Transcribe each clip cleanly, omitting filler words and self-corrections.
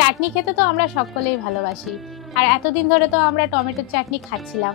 চাটনি খেতে তো আমরা সকলেই ভালোবাসি, আর এতদিন ধরে তো আমরা টমেটোর চাটনি খাচ্ছিলাম।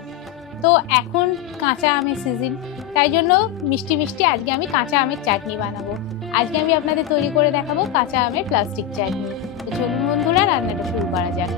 তো এখন কাঁচা আমের সিজন, তাই জন্য মিষ্টি মিষ্টি আজকে আমি কাঁচা আমের চাটনি বানাবো। আজকে আমি আপনাদের তৈরি করে দেখাবো কাঁচা আমের প্লাস্টিক চাটনি। তো চলুন বন্ধুরা, রান্নাটা শুরু করা যাক।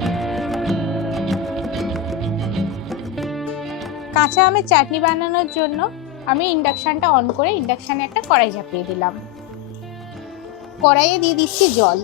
কাঁচা আমের চাটনি বানানোর জন্য আমি ইন্ডাকশনটা অন করে ইন্ডাকশনে একটা কড়াই চাপিয়ে দিলাম। কড়াইয়ে দিয়ে দিচ্ছি জল।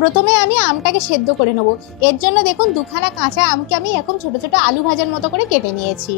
প্রথমে আমি আমটাকে সেদ্ধ করে নেব। এর জন্য দেখুন দুখানা কাঁচা আমকে আমি এরকম ছোট ছোট আলু ভাজার মতো করে কেটে নিয়েছি।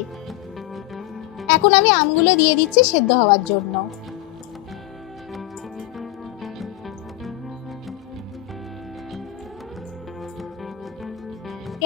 এখন আমি আমগুলো দিয়ে দিচ্ছি সেদ্ধ হওয়ার জন্য।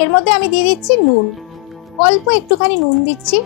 এর মধ্যে আমি দিয়ে দিচ্ছি নুন, অল্প একটুখানি নুন দিচ্ছি।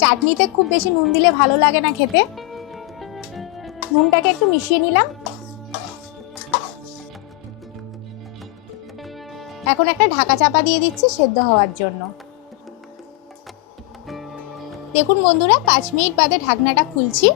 চাটনিতে খুব বেশি নুন দিলে ভালো লাগে না খেতে। নুনটাকে একটু মিশিয়ে নিলাম। এখন একটা ঢাকা চাপা দিয়ে দিচ্ছি সেদ্ধ হওয়ার জন্য। দেখুন বন্ধুরা, 5 মিনিট বাদে ঢাকনাটা খুলছি।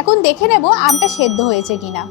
এখন দেখে নেব আমটা সেদ্ধ হয়েছে কিনা।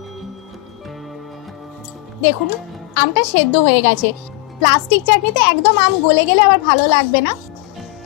দেখুন আমটা সেদ্ধ হয়ে গেছে। প্লাস্টিক চাটনিতে একদম আম গলে গেলে আবার ভালো লাগবে না।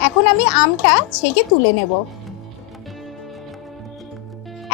এখন আমি আমটা ছেঁকে তুলে নেব।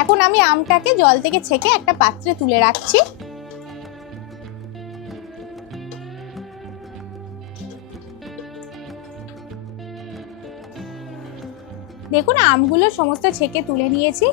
এখন আমি আমটাকে জল থেকে ছেঁকে একটা পাত্রে তুলে রাখছি। দেখুন আমগুলো সমস্ত ছেঁকে তুলে নিয়েছি।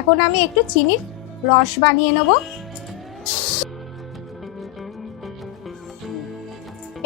এখন আমি একটু চিনির রস বানিয়ে নেব।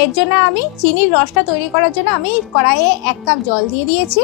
এর জন্য আমি চিনির রসটা তৈরি করার জন্য আমি কড়াইয়ে 1 কাপ জল দিয়ে দিয়েছি,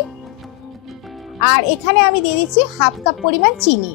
আর এখানে আমি দিয়ে দিচ্ছি 1/2 কাপ পরিমাণ চিনি।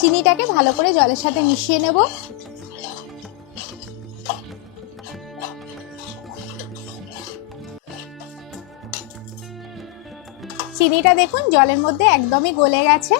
চিনিটাকে ভালো করে জলের সাথে মিশিয়ে নেব। চিনিটা দেখুন জলের মধ্যে একদমই গলে গেছে।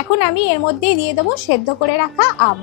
এখন আমি এর মধ্যে দিয়ে দেবো সেদ্ধ করে রাখা আম।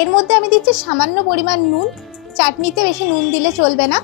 এর মধ্যে আমি দিচ্ছি সামান্য পরিমাণ নুন। চাটনিতে বেশি নুন দিলে চলবে না।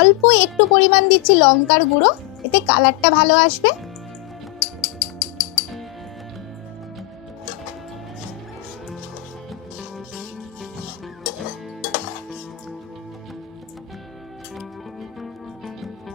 অল্প একটু পরিমাণ দিচ্ছি লঙ্কার গুঁড়ো, এতে কালারটা ভালো আসবে।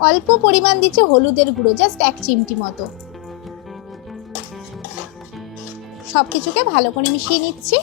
অল্প পরিমাণ দিচ্ছি হলুদের গুঁড়ো, জাস্ট 1 চিমটি মতো। সবকিছুকে ভালো করে মিশিয়ে নিচ্ছি।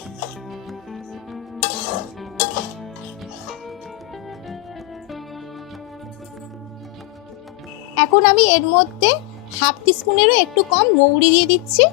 এখন আমি এর মধ্যে 1/2 টিস্পুনেরও একটু কম মৌরি দিয়ে দিচ্ছি।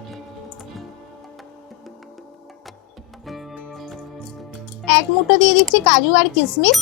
1 মুঠো দিয়ে দিচ্ছি কাজু আর কিশমিশ।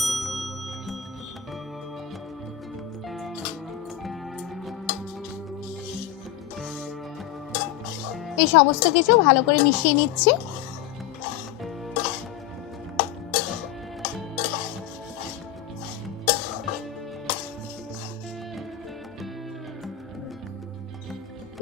এই সমস্ত কিছু ভালো করে মিশিয়ে নিচ্ছি।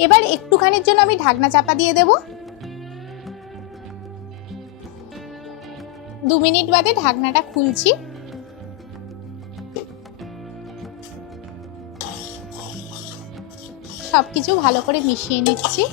এবার একটুখানির জন্য আমি ঢাকনা চাপা দিয়ে দেব। 2 মিনিট বাদে ঢাকনাটা খুলছি। সবকিছু ভালো করে মিশিয়ে নিচ্ছি।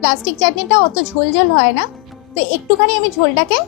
প্লাস্টিক চাটনিটা অত ঝোলঝোল হয় না, তো একটুখানি আমি ঝোলটাকে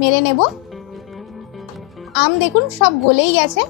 মেরে নেব। আম দেখুন সব গলেই গেছে,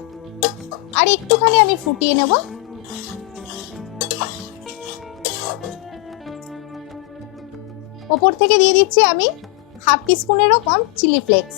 আর একটুখানি আমি ফুটিয়ে নেব। ওপর থেকে দিয়ে দিচ্ছি আমি 1/2 টিস্পুনেরও কম চিলি ফ্লেক্স।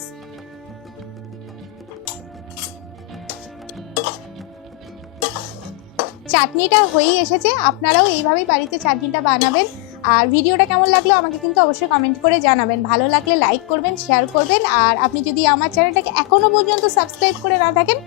চাটনিটা হয়েই এসেছে। আপনারাও এইভাবেই বাড়িতে চাটনিটা বানাবেন। আর ভিডিওটা কেমন লাগলো আমাকে কিন্তু অবশ্যই কমেন্ট করে জানাবেন। ভালো লাগলে লাইক করবেন, শেয়ার করবেন। আর আপনি যদি আমার চ্যানেলটাকে এখনো পর্যন্ত সাবস্ক্রাইব করে না থাকেন,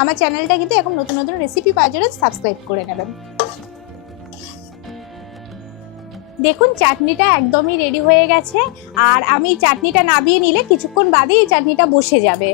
আমার চ্যানেলটা কিন্তু এখন নতুন নতুন রেসিপি পাওয়ার জন্য সাবস্ক্রাইব করে নেবেন। দেখুন চাটনিটা একদমই রেডি হয়ে গেছে। আর আমি চাটনিটা নাবিয়ে নিলে কিছুক্ষণ বাদেই এই চাটনিটা বসে যাবে।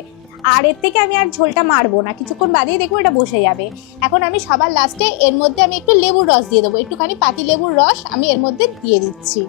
আর এর থেকে আমি আর ঝোলটা মারবো না, কিছুক্ষণ বাদেই দেখবো এটা বসে যাবে। এখন আমি সবার লাস্টে এর মধ্যে আমি একটু লেবুর রস দিয়ে দেবো, একটুখানি পাতি লেবুর রস আমি এর মধ্যে দিয়ে দিচ্ছি।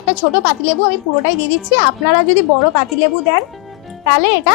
একটা ছোট পাতিলেবু আমি পুরোটাই দিয়ে দিচ্ছি। আপনারা যদি বড় পাতিলেবু দেন তাহলে এটা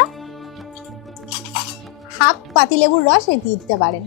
হাফ পাতিলেবুর রস দিয়ে দিতে পারেন।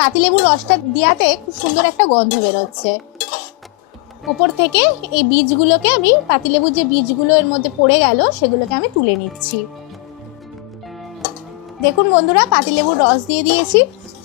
পাতিলেবুর রসটা দেওয়াতে খুব সুন্দর একটা গন্ধ বেরোচ্ছে। উপর থেকে এই বীজগুলোকে আমি, পাতিলেবুর যে বীজগুলো এর মধ্যে পড়ে গেল সেগুলোকে আমি তুলে নিচ্ছি। দেখুন বন্ধুরা, পাতিলেবুর রস দিয়ে দিয়েছি,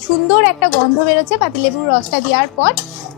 সুন্দর একটা গন্ধ বেরোচ্ছে পাতিলেবুর রসটা দেওয়ার পর।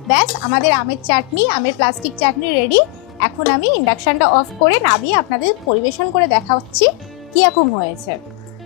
ব্যাস, আমাদের আমের চাটনি, আমের প্লাস্টিক চাটনি রেডি। এখন আমি ইন্ডাকশনটা অফ করে নামিয়ে আপনাদের পরিবেশন করে দেখাচ্ছি কীরকম হয়েছে।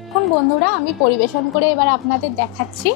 এখন বন্ধুরা আমি পরিবেশন করে এবার আপনাদের দেখাচ্ছি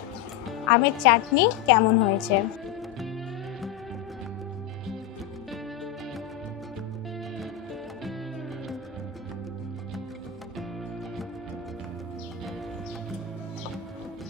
আমের চাটনি কেমন হয়েছে।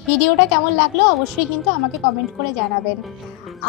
ভিডিওটা কেমন লাগলো অবশ্যই কিন্তু আমাকে কমেন্ট করে জানাবেন।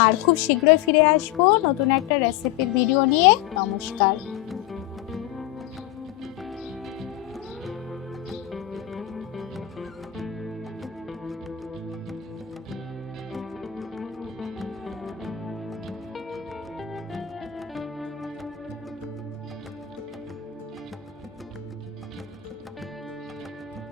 আর খুব শীঘ্রই ফিরে আসবো নতুন একটা রেসিপির ভিডিও নিয়ে। নমস্কার।